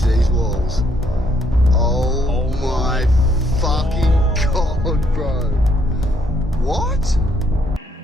to these walls. Oh my fucking god, bro. What?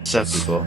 So people,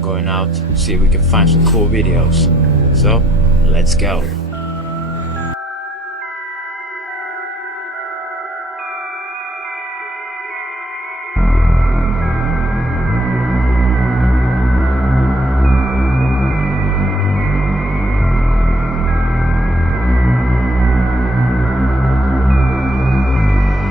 going out, see if we can find some cool videos. So, let's go.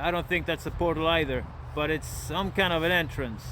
I don't think that's a portal either, but it's some kind of an entrance.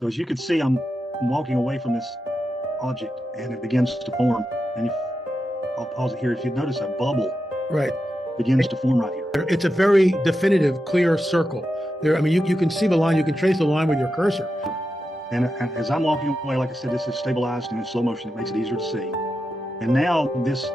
So as you can see, I'm walking away from this object and it begins to form. And if I'll pause it here, if you notice a bubble Right. begins to form right here. It's a very definitive, clear circle. There, I mean, you can see the line, you can trace the line with your cursor. And as I'm walking away, like I said, this is stabilized and in slow motion. It makes it easier to see. And now this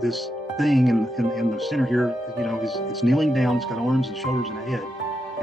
this thing in the center here, you know, it's kneeling down. It's got arms and shoulders and a head.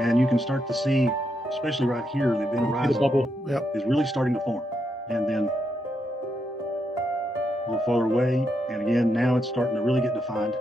And you can start to see, especially right here, the event horizon The bubble, yep. is really starting to form. And then a little farther away, and again, now it's starting to really get defined.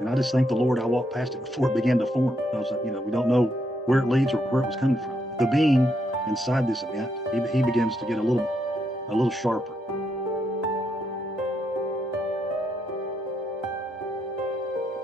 And I just thank the Lord I walked past it before it began to form. I was like, you know, we don't know where it leads or where it was coming from. The being inside this event, he begins to get a little sharper.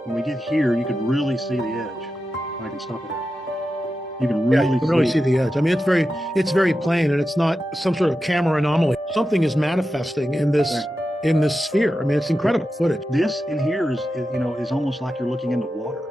When we get here, you can really see the edge. I can stop it out. You can really, You can really see the edge. I mean, it's very plain, and it's not some sort of camera anomaly. Something is manifesting in this sphere. I mean, it's incredible footage. This in here is you know, is almost like you're looking into water.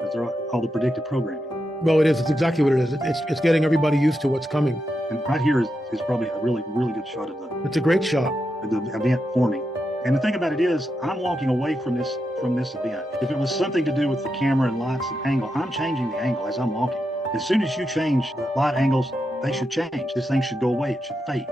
That's all the predictive programming. Well, it is. It's exactly what it is. It's getting everybody used to what's coming. And right here is probably a really good shot of It's a great shot. the event forming. And the thing about it is, I'm walking away from this event. If it was something to do with the camera and lights and angle, I'm changing the angle as I'm walking. As soon as you change the light angles, they should change. This thing should go away. It should fade.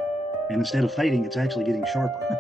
And instead of fading, it's actually getting sharper.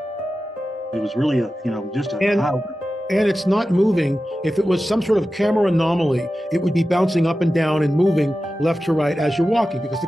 It was really just a eye-opener. And it's not moving. If it was some sort of camera anomaly, it would be bouncing up and down and moving left to right as you're walking, because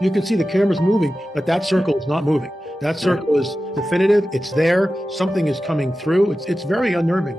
you can see the camera's moving, but that circle is not moving. That circle is definitive. It's there. Something is coming through. It's very unnerving.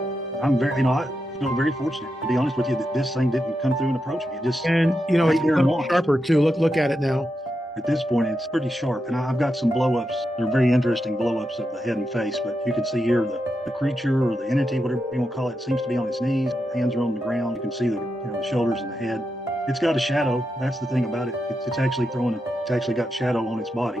I'm I feel very fortunate, to be honest with you, that this thing didn't come through and approach me. It just it's becoming sharper too. Look at it now. At this point, it's pretty sharp, and I've got some blow-ups. They're very interesting blow-ups of the head and face, but you can see here the creature or the entity, whatever you want to call it, seems to be on its knees. Hands are on the ground. You can see the shoulders and the head. It's got a shadow. That's the thing about it. It's actually it's actually got shadow on its body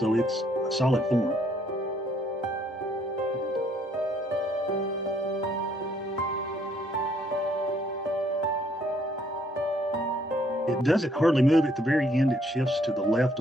so it's a solid form. It doesn't hardly move. At the very end, it shifts to the left,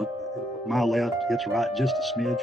my left, its right, just a smidge.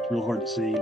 It's real hard to see,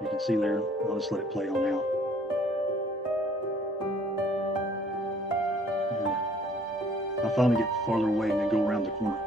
but You can see there. I'll just let it play on out. And I'll finally get farther away and then go around the corner.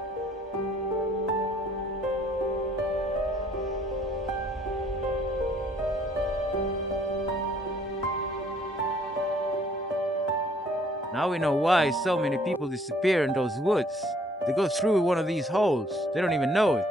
Now we know why so many people disappear in those woods. They go through one of these holes. They don't even know it.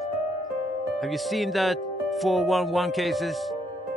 Have you seen that 411 cases?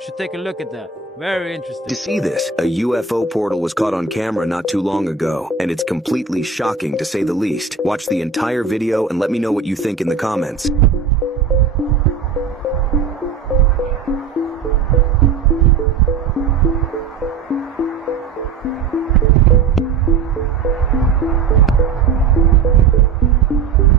Should take a look at that. Very interesting. To see this, a UFO portal was caught on camera not too long ago, and it's completely shocking to say the least. Watch the entire video and let me know what you think in the comments.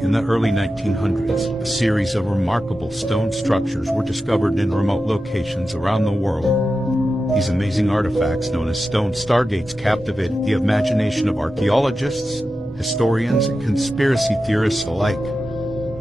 In the early 1900s, a series of remarkable stone structures were discovered in remote locations around the world. These amazing artifacts, known as stone stargates, captivated the imagination of archaeologists, historians, and conspiracy theorists alike.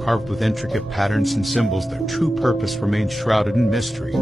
Carved with intricate patterns and symbols, their true purpose remains shrouded in mystery.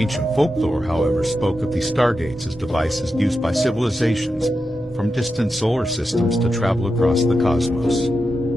Ancient folklore, however, spoke of these stargates as devices used by civilizations from distant solar systems to travel across the cosmos.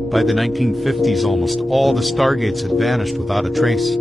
By the 1950s, almost all the stargates had vanished without a trace,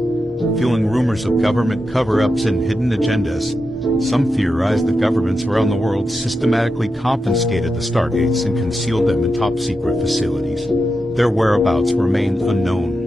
fueling rumors of government cover-ups and hidden agendas. Some theorize that governments around the world systematically confiscated the stargates and concealed them in top-secret facilities. Their whereabouts remain unknown.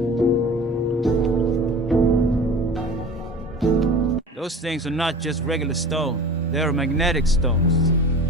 Those things are not just regular stone. They are magnetic stones.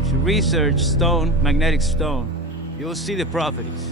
If you research stone, magnetic stone, you'll see the properties.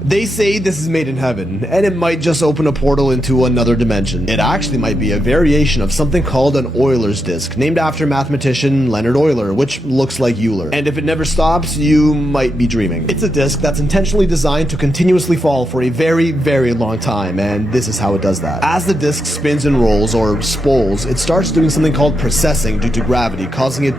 They say this is made in heaven, and it might just open a portal into another dimension. It actually might be a variation of something called an Euler's disk, named after mathematician Leonard Euler, which looks like Euler. And if it never stops, you might be dreaming. It's a disk that's intentionally designed to continuously fall for a very, very long time, and this is how it does that. As the disk spins and rolls, or spoles, it starts doing something called precessing due to gravity, causing it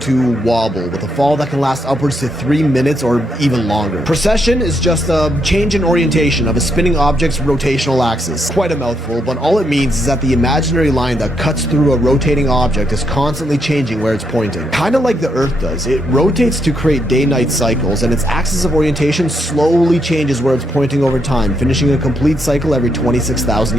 to wobble, with a fall that can last upwards to 3 minutes or even longer. Precession is just a change in orientation of a spinning object's rotational axis. Quite a mouthful, but all it means is that the imaginary line that cuts through a rotating object is constantly changing where it's pointing. Kind of like the Earth does. It rotates to create day-night cycles, and its axis of orientation slowly changes where it's pointing over time, finishing a complete cycle every 26,000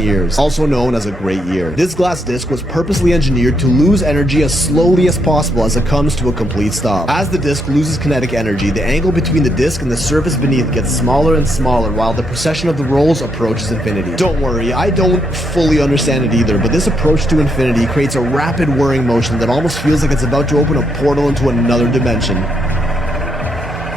years, also known as a great year. This glass disc was purposely engineered to lose energy as slowly as possible as it comes to a complete stop. As the disc loses kinetic energy, the angle between the disc and the surface beneath gets smaller and smaller, while the precession of the rolls approaches infinity. Don't worry, I don't fully understand it either, but this approach to infinity creates a rapid whirring motion that almost feels like it's about to open a portal into another dimension.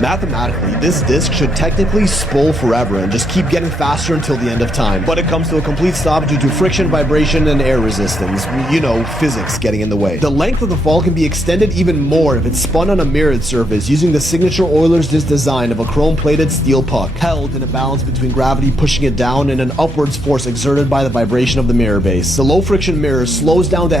Mathematically, this disc should technically spool forever and just keep getting faster until the end of time, but it comes to a complete stop due to friction, vibration, and air resistance. You know, physics getting in the way. The length of the fall can be extended even more if it's spun on a mirrored surface using the signature Euler's disc design of a chrome-plated steel puck, held in a balance between gravity pushing it down and an upwards force exerted by the vibration of the mirror base. The low-friction mirror slows down the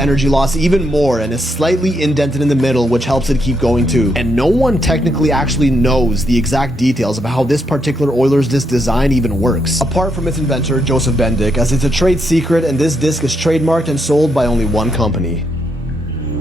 energy loss even more and is slightly indented in the middle, which helps it keep going too. And no one technically actually knows the exact details about how this particular Euler's disc design even works, apart from its inventor, Joseph Bendick, as it's a trade secret and this disc is trademarked and sold by only one company.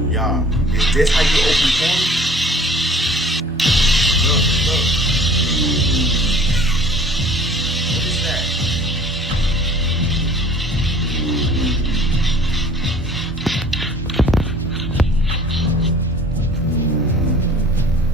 Y'all, is this how you open portals? Look. What is that?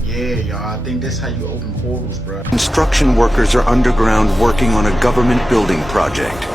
Yeah, y'all, I think that's how you open portals, bro. Construction workers are underground working on a government building project.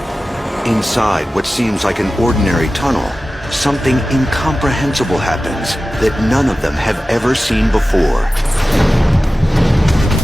Inside what seems like an ordinary tunnel, something incomprehensible happens that none of them have ever seen before.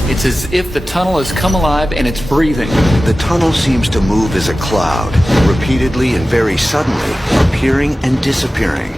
It's as if the tunnel has come alive and it's breathing. The tunnel seems to move as a cloud, repeatedly and very suddenly, appearing and disappearing.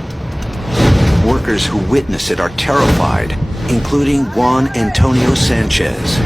Workers who witness it are terrified, including Juan Antonio Sanchez.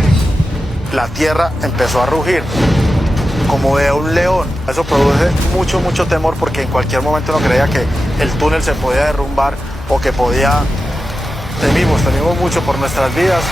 La tierra empezó a rugir como de un león. Eso produce mucho temor porque en cualquier momento uno creía que el túnel se podía derrumbar o que podía... Temimos mucho por nuestras vidas.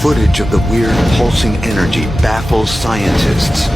Footage of the weird pulsing energy baffles scientists.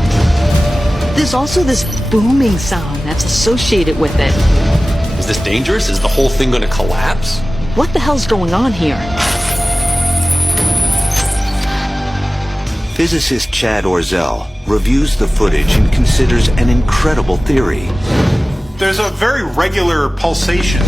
There's also this booming sound that's associated with it. Is this dangerous? Is the whole thing going to collapse? What the hell's going on here? Physicist Chad Orzel reviews the footage and considers an incredible theory. There's a very regular pulsation,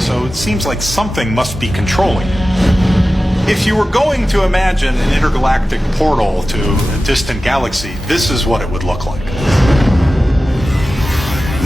so it seems like something must be controlling it. If you were going to imagine an intergalactic portal to a distant galaxy, this is what it would look like.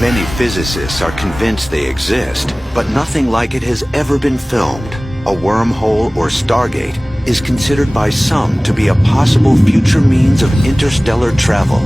Many physicists are convinced they exist, but nothing like it has ever been filmed. A wormhole or Stargate is considered by some to be a possible future means of interstellar travel.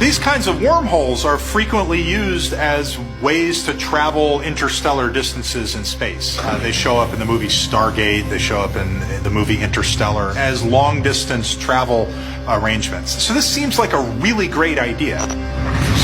These kinds of wormholes are frequently used as ways to travel interstellar distances in space. They show up in the movie Stargate, they show up in the movie Interstellar as long-distance travel arrangements. So this seems like a really great idea.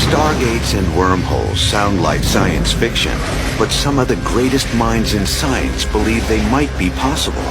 Stargates and wormholes sound like science fiction, but some of the greatest minds in science believe they might be possible.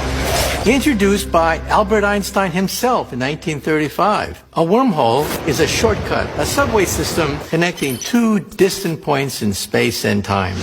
Introduced by Albert Einstein himself in 1935. A wormhole is a shortcut, a subway system connecting two distant points in space and time.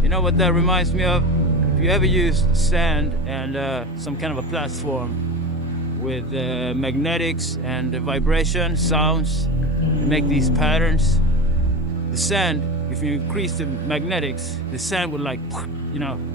You know what that reminds me of? If you ever used sand and some kind of a platform with magnetics and vibration, sounds, to make these patterns, the sand, if you increase the magnetics, the sand would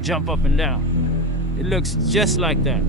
jump up and down. It looks just like that.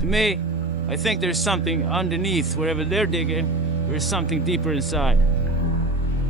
To me, I think there's something underneath wherever they're digging. There's something deeper inside.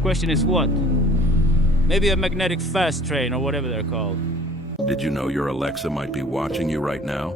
Question is what? Maybe a magnetic fast train or whatever they're called. Did you know your Alexa might be watching you right now?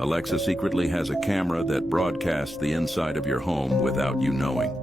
Alexa secretly has a camera that broadcasts the inside of your home without you knowing.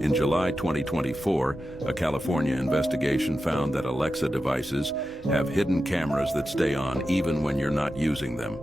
In July 2024, a California investigation found that Alexa devices have hidden cameras that stay on even when you're not using them.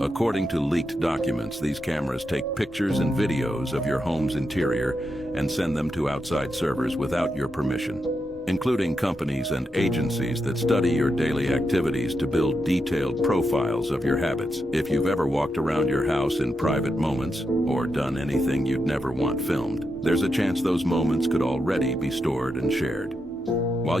According to leaked documents, these cameras take pictures and videos of your home's interior and send them to outside servers without your permission, including companies and agencies that study your daily activities to build detailed profiles of your habits. If you've ever walked around your house in private moments or done anything you'd never want filmed, there's a chance those moments could already be stored and shared. While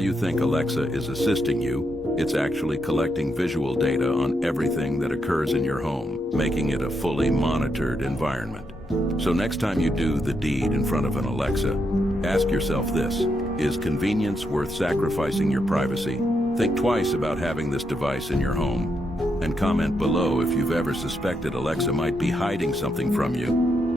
you think Alexa is assisting you, it's actually collecting visual data on everything that occurs in your home, making it a fully monitored environment. So next time you do the deed in front of an Alexa, ask yourself this: is convenience worth sacrificing your privacy? Think twice about having this device in your home. And comment below if you've ever suspected Alexa might be hiding something from you.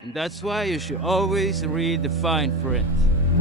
And that's why you should always read the fine print.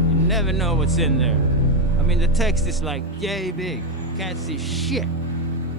You never know what's in there. I mean, the text is like yay big. Can't see shit.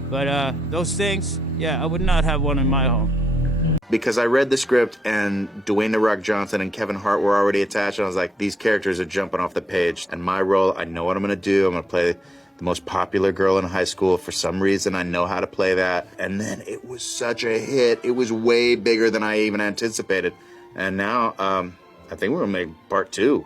But those things, yeah, I would not have one in my home. Because I read the script and Dwayne "The Rock" Johnson and Kevin Hart were already attached, and I was like, these characters are jumping off the page. And my role, I know what I'm gonna do. I'm gonna play the most popular girl in high school. For some reason, I know how to play that. And then it was such a hit. It was way bigger than I even anticipated. And now, I think we're gonna make part 2.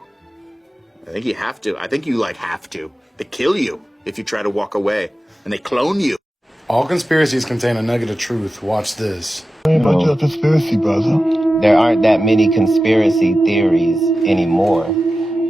I think you have to. I think you have to. They kill you if you try to walk away, and they clone you. All conspiracies contain a nugget of truth. Watch this. About your conspiracy, brother. There aren't that many conspiracy theories anymore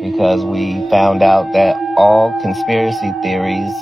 because we found out that all conspiracy theories,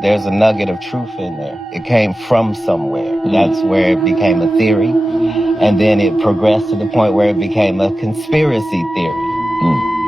there's a nugget of truth in there. It came from somewhere. That's where it became a theory. And then it progressed to the point where it became a conspiracy theory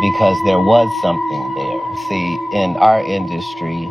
because there was something there. See, in our industry,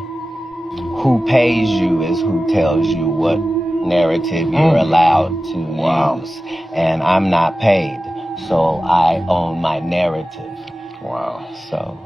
who pays you is who tells you what narrative you're allowed to use. And I'm not paid, so I own my narrative. Wow. So,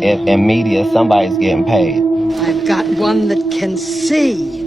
in media, somebody's getting paid. I've got one that can see.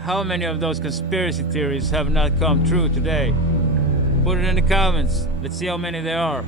How many of those conspiracy theories have not come true today? Put it in the comments. Let's see how many there are.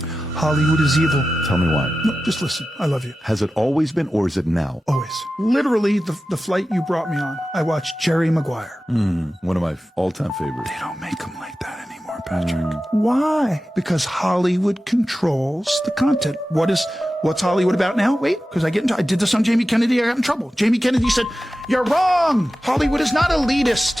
Hollywood is evil. Tell me why. No, just listen. I love you. Has it always been, or is it now? Always. Literally, the flight you brought me on, I watched Jerry Maguire. One of my all-time favorites. They don't make them like that anymore, Patrick. Why? Because Hollywood controls the content. What's Hollywood about now? Wait, because I did this on Jamie Kennedy, I got in trouble. Jamie Kennedy said, "You're wrong. Hollywood is not elitist.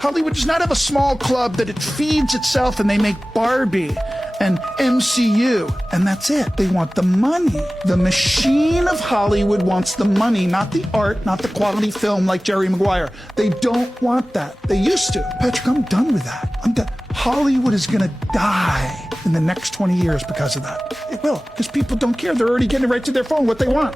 Hollywood does not have a small club that it feeds itself and they make Barbie and MCU, and that's it. They want the money. The machine of Hollywood wants the money, not the art, not the quality film like Jerry Maguire. They don't want that. They used to. Patrick, I'm done with that. I'm done. Hollywood is gonna die in the next 20 years because of that. It will, because people don't care. They're already getting it right to their phone, what they want.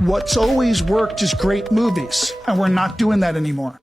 What's always worked is great movies, and we're not doing that anymore.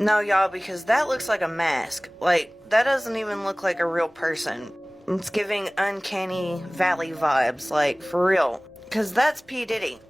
No, y'all, because that looks like a mask. Like, that doesn't even look like a real person. It's giving uncanny valley vibes, like, for real. Because that's P. Diddy.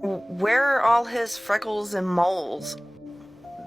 Where are all his freckles and moles?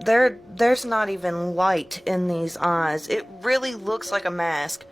There's not even light in these eyes. It really looks like a mask.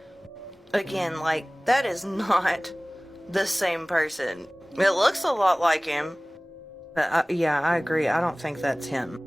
Again, like, that is not the same person. It looks a lot like him. But yeah, I agree. I don't think that's him.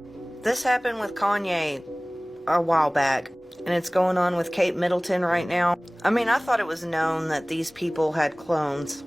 This happened with Kanye a while back. And it's going on with Kate Middleton right now. I mean, I thought it was known that these people had clones.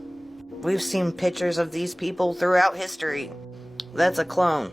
We've seen pictures of these people throughout history. That's a clone.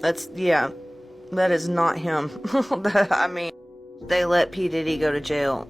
That is not him. I mean, they let P. Diddy go to jail.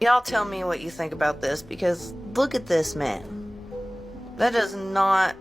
Y'all tell me what you think about this, because look at this man. That is not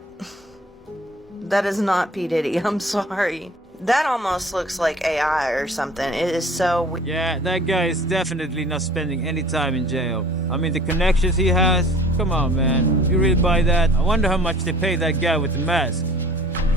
P. Diddy. I'm sorry. That almost looks like AI or something. It is so weird. Yeah, that guy is definitely not spending any time in jail. I mean, the connections he has, come on, man. You really buy that? I wonder how much they pay that guy with the mask.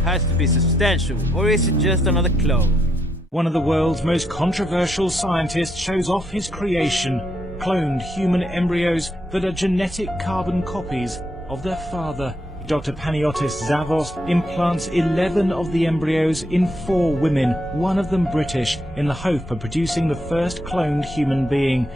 Has to be substantial, or is it just another clone? One of the world's most controversial scientists shows off his creation, cloned human embryos that are genetic carbon copies of their father. Dr. Panagiotis Zavos implants 11 of the embryos in 4 women, one of them British, in the hope of producing the first cloned human being.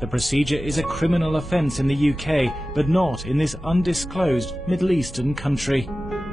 The procedure is a criminal offence in the UK, but not in this undisclosed Middle Eastern country.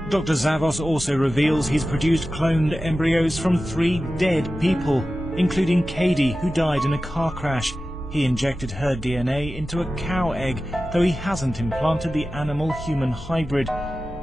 Dr. Zavos also reveals he's produced cloned embryos from 3 dead people, including Katie, who died in a car crash. He injected her DNA into a cow egg, though he hasn't implanted the animal-human hybrid.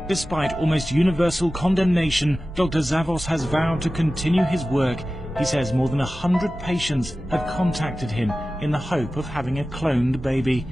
Despite almost universal condemnation, Dr. Zavos has vowed to continue his work. He says more than 100 patients have contacted him in the hope of having a cloned baby.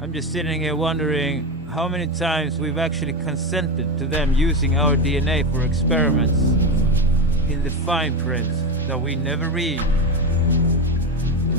I'm just sitting here wondering how many times we've actually consented to them using our DNA for experiments in the fine print that we never read.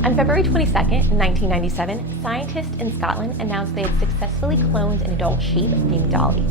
On February 22nd, 1997, scientists in Scotland announced they had successfully cloned an adult sheep named Dolly.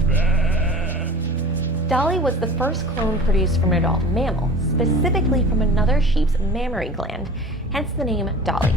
Dolly was the first clone produced from an adult mammal, specifically from another sheep's mammary gland, hence the name Dolly,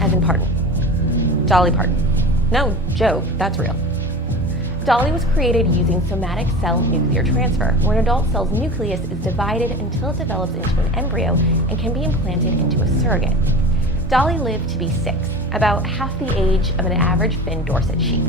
as in pardon. Dolly Parton. No, joke, that's real. Dolly was created using somatic cell nuclear transfer, where an adult cell's nucleus is divided until it develops into an embryo and can be implanted into a surrogate. Dolly lived to be 6, about half the age of an average Finn Dorset sheep,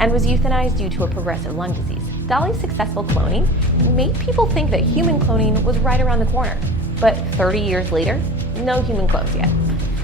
and was euthanized due to a progressive lung disease. Dolly's successful cloning made people think that human cloning was right around the corner, but 30 years later, no human clones yet.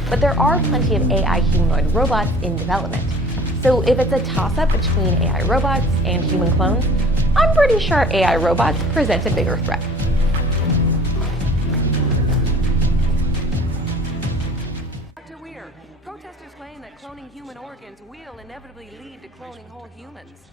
But there are plenty of AI humanoid robots in development, so if it's a toss-up between AI robots and human clones, I'm pretty sure AI robots present a bigger threat.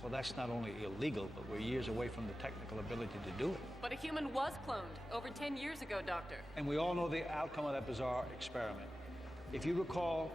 Well, that's not only illegal, but we're years away from the technical ability to do it. But a human was cloned over 10 years ago, Doctor. And we all know the outcome of that bizarre experiment. If you recall,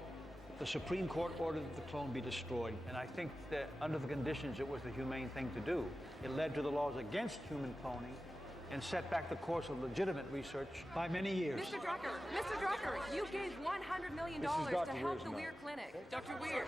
the Supreme Court ordered that the clone be destroyed, and I think that under the conditions, it was the humane thing to do. It led to the laws against human cloning, and set back the course of legitimate research by many years. Mr. Drucker, you gave $100 million to help the Weir Clinic. Dr. Weir,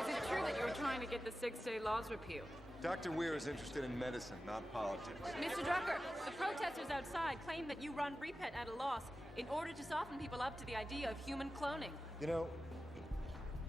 is it true that you're trying to get the 6-day laws repealed? Dr. Weir is interested in medicine, not politics. Mr. Drucker, the protesters outside claim that you run Repet at a loss in order to soften people up to the idea of human cloning. You know,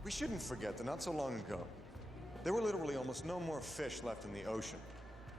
we shouldn't forget that not so long ago, there were literally almost no more fish left in the ocean,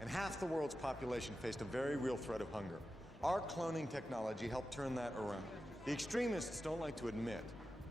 and half the world's population faced a very real threat of hunger. Our cloning technology helped turn that around. The extremists don't like to admit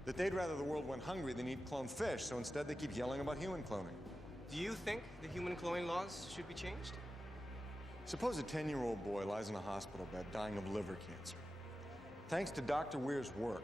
that they'd rather the world went hungry than eat cloned fish, so instead they keep yelling about human cloning. Do you think the human cloning laws should be changed? Suppose a 10-year-old boy lies in a hospital bed dying of liver cancer. Thanks to Dr. Weir's work,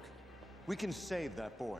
we can save that boy.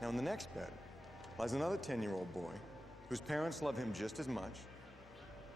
Now in the next bed lies another 10-year-old boy whose parents love him just as much,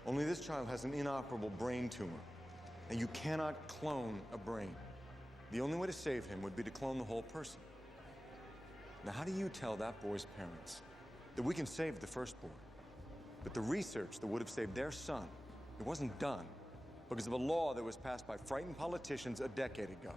only this child has an inoperable brain tumor. And you cannot clone a brain. The only way to save him would be to clone the whole person. Now how do you tell that boy's parents that we can save the firstborn, but the research that would have saved their son, it wasn't done because of a law that was passed by frightened politicians a decade ago?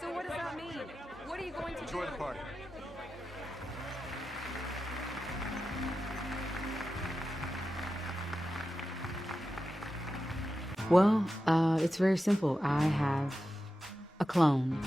So what does that mean? What are you going to do? Enjoy the party. Well, it's very simple. I have a clone.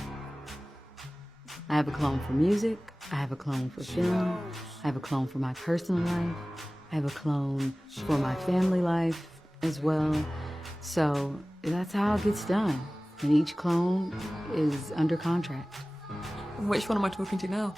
I have a clone for music. I have a clone for film. I have a clone for my personal life. I have a clone for my family life as well. So that's how it gets done. And each clone is under contract. Which one am I talking to now?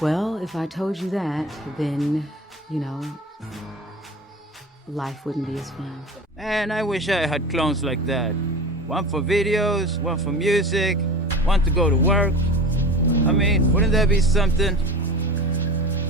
Well, if I told you that, then, you know, life wouldn't be as fun. And I wish I had clones like that. One for videos, one for music, one to go to work. I mean, wouldn't that be something?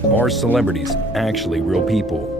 Are celebrities actually real people?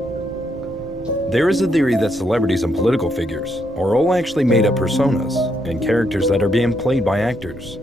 There is a theory that celebrities and political figures are all actually made-up personas and characters that are being played by actors.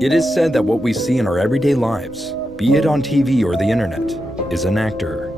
It is said that what we see in our everyday lives, be it on TV or the internet, is an actor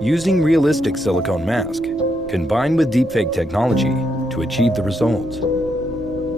using realistic silicone mask combined with deepfake technology to achieve the result.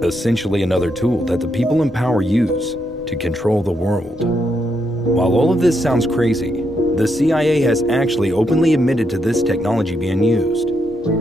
Essentially another tool that the people in power use to control the world. While all of this sounds crazy, the CIA has actually openly admitted to this technology being used.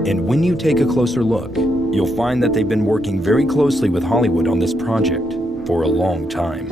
And when you take a closer look, you'll find that they've been working very closely with Hollywood on this project for a long time.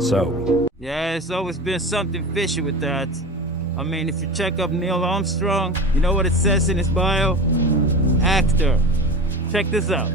So, yeah, it's always been something fishy with that. I mean, if you check up Neil Armstrong, you know what it says in his bio? Actor. Check this out.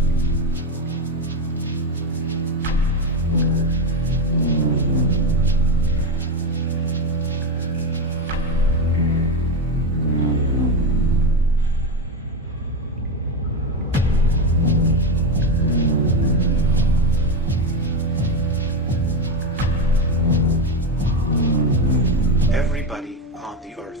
Everybody on the earth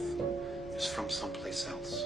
is from someplace else.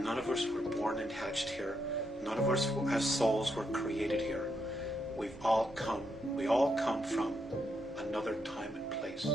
None of us were born and hatched here. None of us as souls were created here. We all come from another time and place.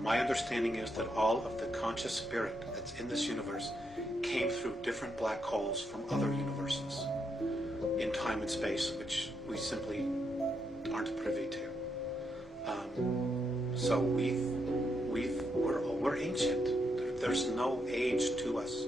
My understanding is that all of the conscious spirit that's in this universe came through different black holes from other universes in time and space, which we simply aren't privy to. So we're ancient. There's no age to us.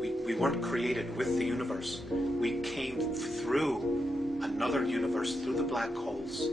We weren't created with the universe. We came through another universe, through the black holes,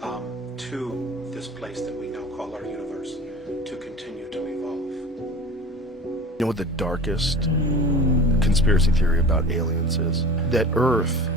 to this place that we now call our universe, to continue to evolve. You know what the darkest conspiracy theory about aliens is? That Earth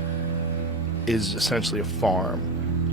is essentially a farm,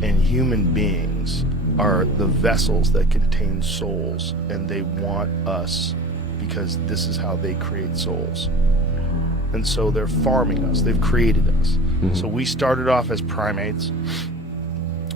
and human beings are the vessels that contain souls, and they want us because this is how they create souls. And so they're farming us. They've created us. Mm-hmm. So we started off as primates,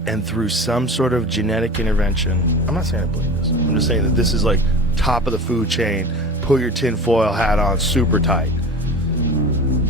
and through some sort of genetic intervention, I'm not saying I believe this, I'm just saying that this is like top of the food chain, put your tinfoil hat on super tight,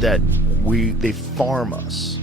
that they farm us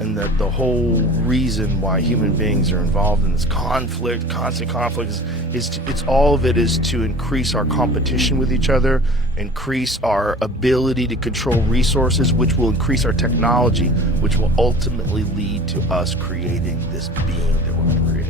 and that the whole reason why human beings are involved in this conflict, constant conflict, it's all of it is to increase our competition with each other, increase our ability to control resources, which will increase our technology, which will ultimately lead to us creating this being that we're going to create.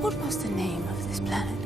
What was the name of this planet?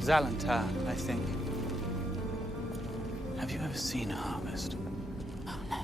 Zalanta, I think. Have you ever seen a harvest? Oh, no.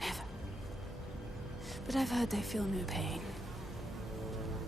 Never. But I've heard they feel no pain.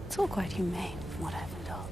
It's all quite humane, from what I've been told.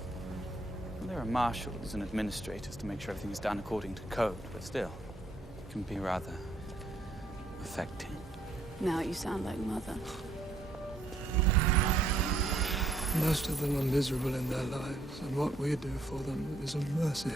Well, there are marshals and administrators to make sure everything is done according to code, but still, it can be rather affecting. Now you sound like Mother. Most of them are miserable in their lives, and what we do for them is a mercy.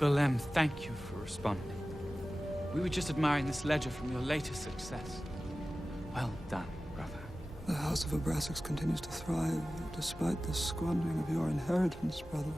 Belem, thank you for responding. We were just admiring this ledger from your latest success. Well done, brother. The House of Abraxas continues to thrive, despite the squandering of your inheritance, brother.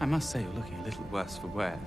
I must say you're looking a little worse for wear.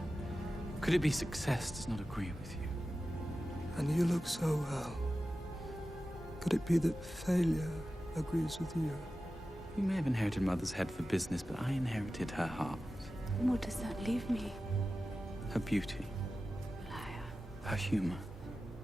Could it be success does not agree with you? And you look so well. Could it be that failure agrees with you? You may have inherited Mother's head for business, but I inherited her heart. And what does that leave me? Her beauty. Her humor.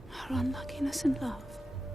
Her unluckiness in love.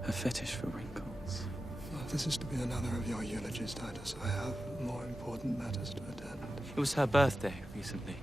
Her fetish for wrinkles. Well, if this is to be another of your eulogies, Titus, I have more important matters to attend. It was her birthday recently.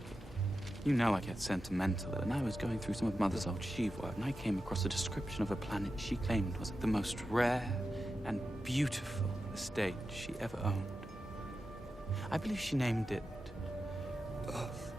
You know I get sentimental, and I was going through some of Mother's old sheave work, and I came across a description of a planet she claimed was the most rare and beautiful estate she ever owned. I believe she named it Earth.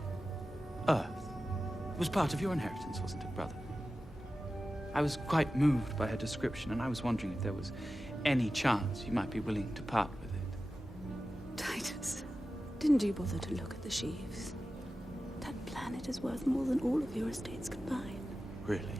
Earth. It was part of your inheritance, wasn't it, brother? I was quite moved by her description, and I was wondering if there was any chance you might be willing to part with it. Titus, didn't you bother to look at the sheaves? That planet is worth more than all of your estates combined. Really?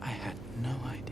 I had no idea.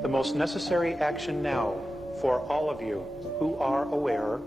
The most necessary action now for all of you who are aware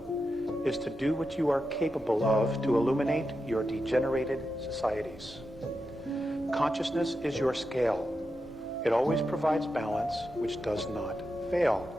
is to do what you are capable of to illuminate your degenerated societies. Consciousness is your scale. It always provides balance, which does not fail.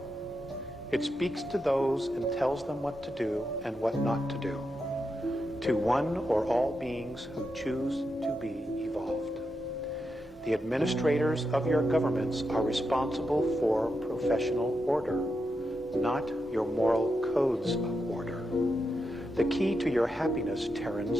It speaks to those and tells them what to do and what not to do, to one or all beings who choose to be evolved. The administrators of your governments are responsible for professional order, not your moral codes of order. The key to your happiness, Terrans,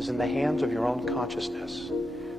is in the hands of your own consciousness.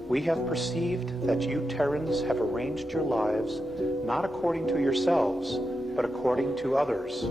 We have perceived that you Terrans have arranged your lives not according to yourselves, but according to others.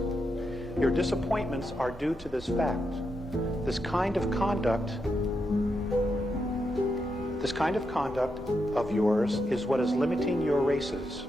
Your disappointments are due to this fact. This kind of conduct of yours is what is limiting your races.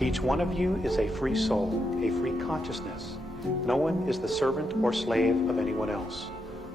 Each one of you is a free soul, a free consciousness. No one is the servant or slave of anyone else,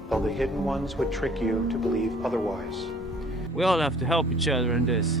though the hidden ones would trick you to believe otherwise. We all have to help each other in this.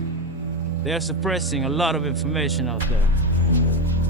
They're suppressing a lot of information out there.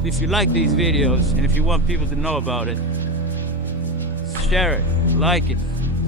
If you like these videos, and if you want people to know about it, share it, like it,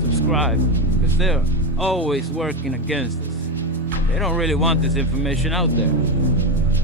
subscribe, because they're always working against us. They don't really want this information out there.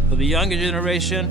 For the younger generation,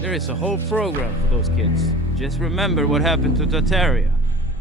there is a whole program for those kids. Just remember what happened to Tartaria.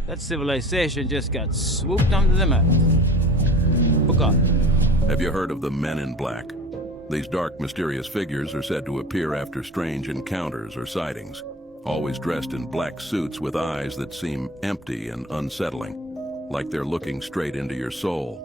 That civilization just got swooped under the map. Forgotten. Have you heard of the Men in Black? These dark, mysterious figures are said to appear after strange encounters or sightings, always dressed in black suits with eyes that seem empty and unsettling, like they're looking straight into your soul.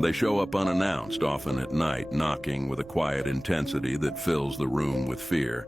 They show up unannounced, often at night, knocking with a quiet intensity that fills the room with fear.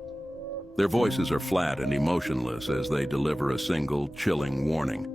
Their voices are flat and emotionless as they deliver a single, chilling warning.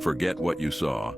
Forget what you saw,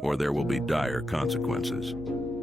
or there will be dire consequences.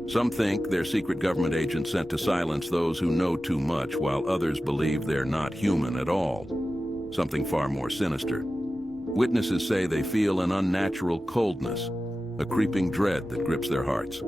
Some think they're secret government agents sent to silence those who know too much, while others believe they're not human at all. Something far more sinister. Witnesses say they feel an unnatural coldness, a creeping dread that grips their hearts.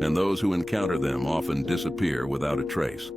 And those who encounter them often disappear without a trace.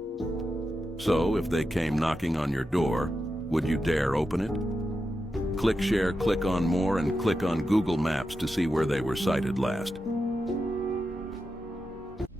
So, if they came knocking on your door, would you dare open it? Click share, click on more, and click on Google Maps to see where they were sighted last.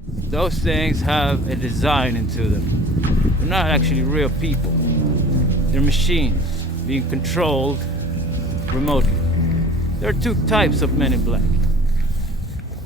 Those things have a design into them. They're not actually real people. They're machines being controlled remotely. There are two types of men in black.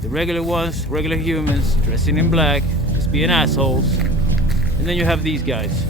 The regular ones, regular humans, dressing in black, just being assholes. And then you have these guys,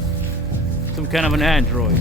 some kind of an android.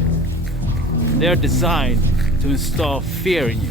They're designed to install fear in you.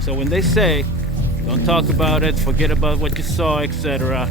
So when they say, don't talk about it, forget about what you saw, etc.,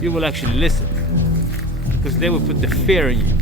you will actually listen. Because they will put the fear in you.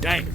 Damn.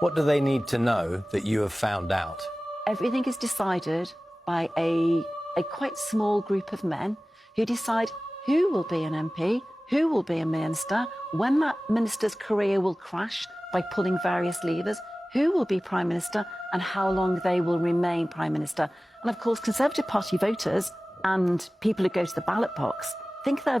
What do they need to know that you have found out? Everything is decided by a quite small group of men who decide who will be an MP, who will be a minister, when that minister's career will crash by pulling various levers, who will be Prime Minister, and how long they will remain Prime Minister. And of course, Conservative Party voters and people who go to the ballot box think their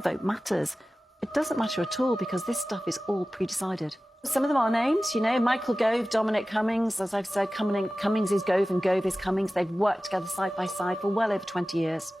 vote matters. It doesn't matter at all because this stuff is all pre-decided. Some of them are names, you know, Michael Gove, Dominic Cummings. As I've said, Cummings is Gove and Gove is Cummings. They've worked together side by side for well over 20 years.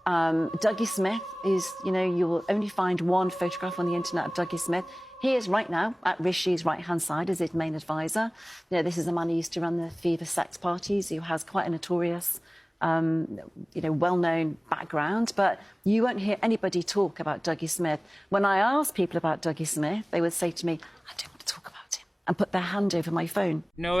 Dougie Smith is, you know, you will only find one photograph on the internet of Dougie Smith. He is right now at Rishi's right-hand side as his main advisor. You know, this is a man who used to run the Fever sex parties, who has quite a notorious, you know, well-known background. But you won't hear anybody talk about Dougie Smith. When I ask people about Dougie Smith, they would say to me, I don't want to talk about him, and put their hand over my phone. Know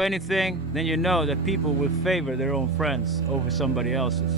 anything, then you know that people will favor their own friends over somebody else's.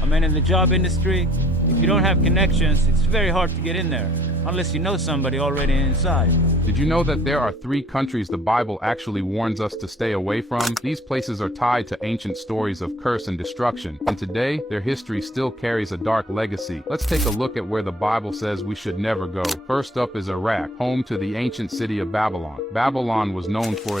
I mean, in the job industry, if you don't have connections, it's very hard to get in there, unless you know somebody already inside. Did you know that there are 3 countries the Bible actually warns us to stay away from? These places are tied to ancient stories of curse and destruction, and today, their history still carries a dark legacy. Let's take a look at where the Bible says we should never go. First up is Iraq, home to the ancient city of Babylon. Babylon was known for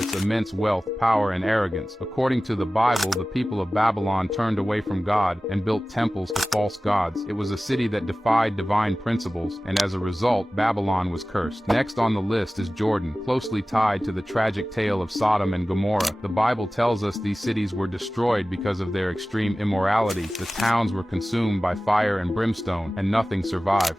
its immense wealth, power, and arrogance. According to the Bible, the people of Babylon turned away from God and built temples to false gods. It was a city that defied divine principles, and as a result, Babylon was cursed. Next on the list is Jordan, closely tied to the tragic tale of Sodom and Gomorrah. The Bible tells us these cities were destroyed because of their extreme immorality. The towns were consumed by fire and brimstone, and nothing survived.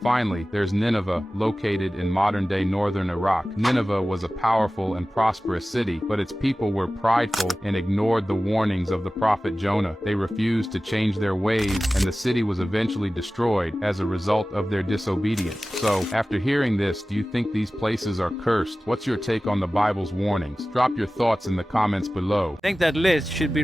Finally, there's Nineveh, located in modern-day northern Iraq. Nineveh was a powerful and prosperous city, but its people were prideful and ignored the warnings of the prophet Jonah. They refused to change their ways, and the city was eventually destroyed as a result of their disobedience. So, after hearing this, do you think these places are cursed? What's your take on the Bible's warnings? Drop your thoughts in the comments below. I think that list should be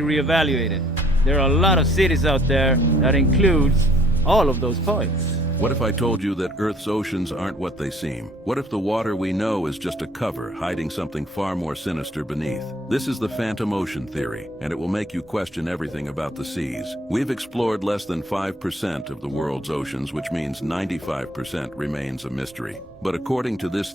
reevaluated. There are a lot of cities out there that includes all of those points. What if I told you that Earth's oceans aren't what they seem? What if the water we know is just a cover hiding something far more sinister beneath? This is the phantom ocean theory, and it will make you question everything about the seas. We've explored less than 5% of the world's oceans, which means 95% remains a mystery. But according to this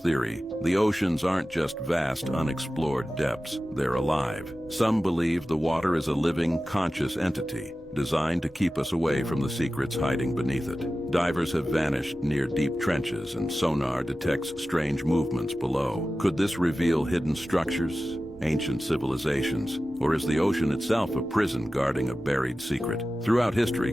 theory, the oceans aren't just vast, unexplored depths. They're alive. Some believe the water is a living, conscious entity, designed to keep us away from the secrets hiding beneath it. Divers have vanished near deep trenches, and sonar detects strange movements below. Could this reveal hidden structures, ancient civilizations, or is the ocean itself a prison guarding a buried secret? Throughout history,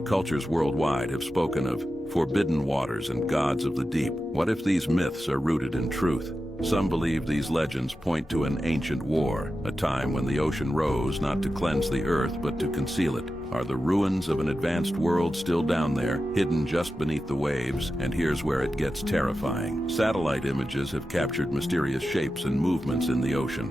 cultures worldwide have spoken of forbidden waters and gods of the deep. What if these myths are rooted in truth? Some believe these legends point to an ancient war, a time when the ocean rose not to cleanse the earth but to conceal it. Are the ruins of an advanced world still down there, hidden just beneath the waves? And here's where it gets terrifying. Satellite images have captured mysterious shapes and movements in the ocean,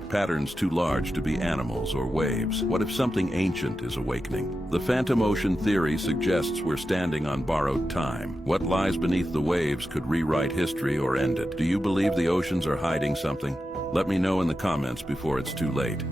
patterns too large to be animals or waves. What if something ancient is awakening? The phantom ocean theory suggests we're standing on borrowed time. What lies beneath the waves could rewrite history or end it. Do you believe the oceans are hiding something? Let me know in the comments before it's too late.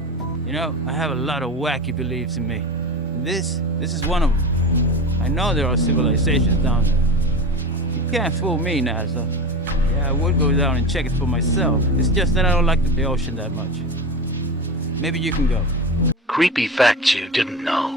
You know, I have a lot of wacky beliefs in me. This is one of them. I know there are civilizations down there. can't fool me, NASA. Yeah, I would go down and check it for myself. It's just that I don't like the ocean that much. Maybe you can go. Creepy facts you didn't know.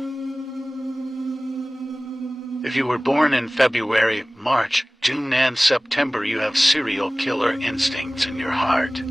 If you were born in February, March, June, and September, you have serial killer instincts in your heart.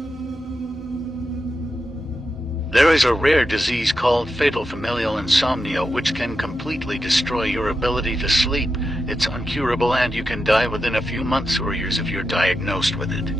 There is a rare disease called fatal familial insomnia which can completely destroy your ability to sleep. It's incurable and you can die within a few months or years if you're diagnosed with it.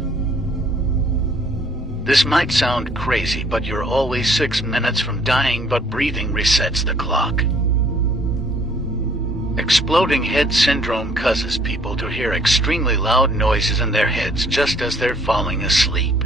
This might sound crazy, but you're always 6 minutes from dying, but breathing resets the clock. Exploding head syndrome causes people to hear extremely loud noises in their heads just as they're falling asleep.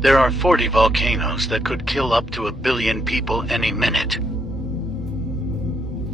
There are 40 volcanoes that could kill up to 1 billion people any minute.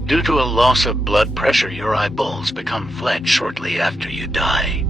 Due to a loss of blood pressure, your eyeballs become flat shortly after you die.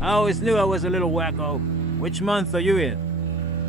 I always knew I was a little wacko. Which month are you in?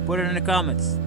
Put it in the comments.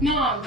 Mom!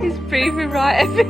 He's breathing right at me.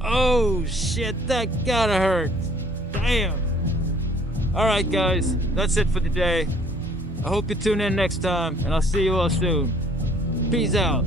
Oh shit, that gotta hurt. Damn. Alright guys, that's it for today. I hope you tune in next time, and I'll see you all soon. Peace out.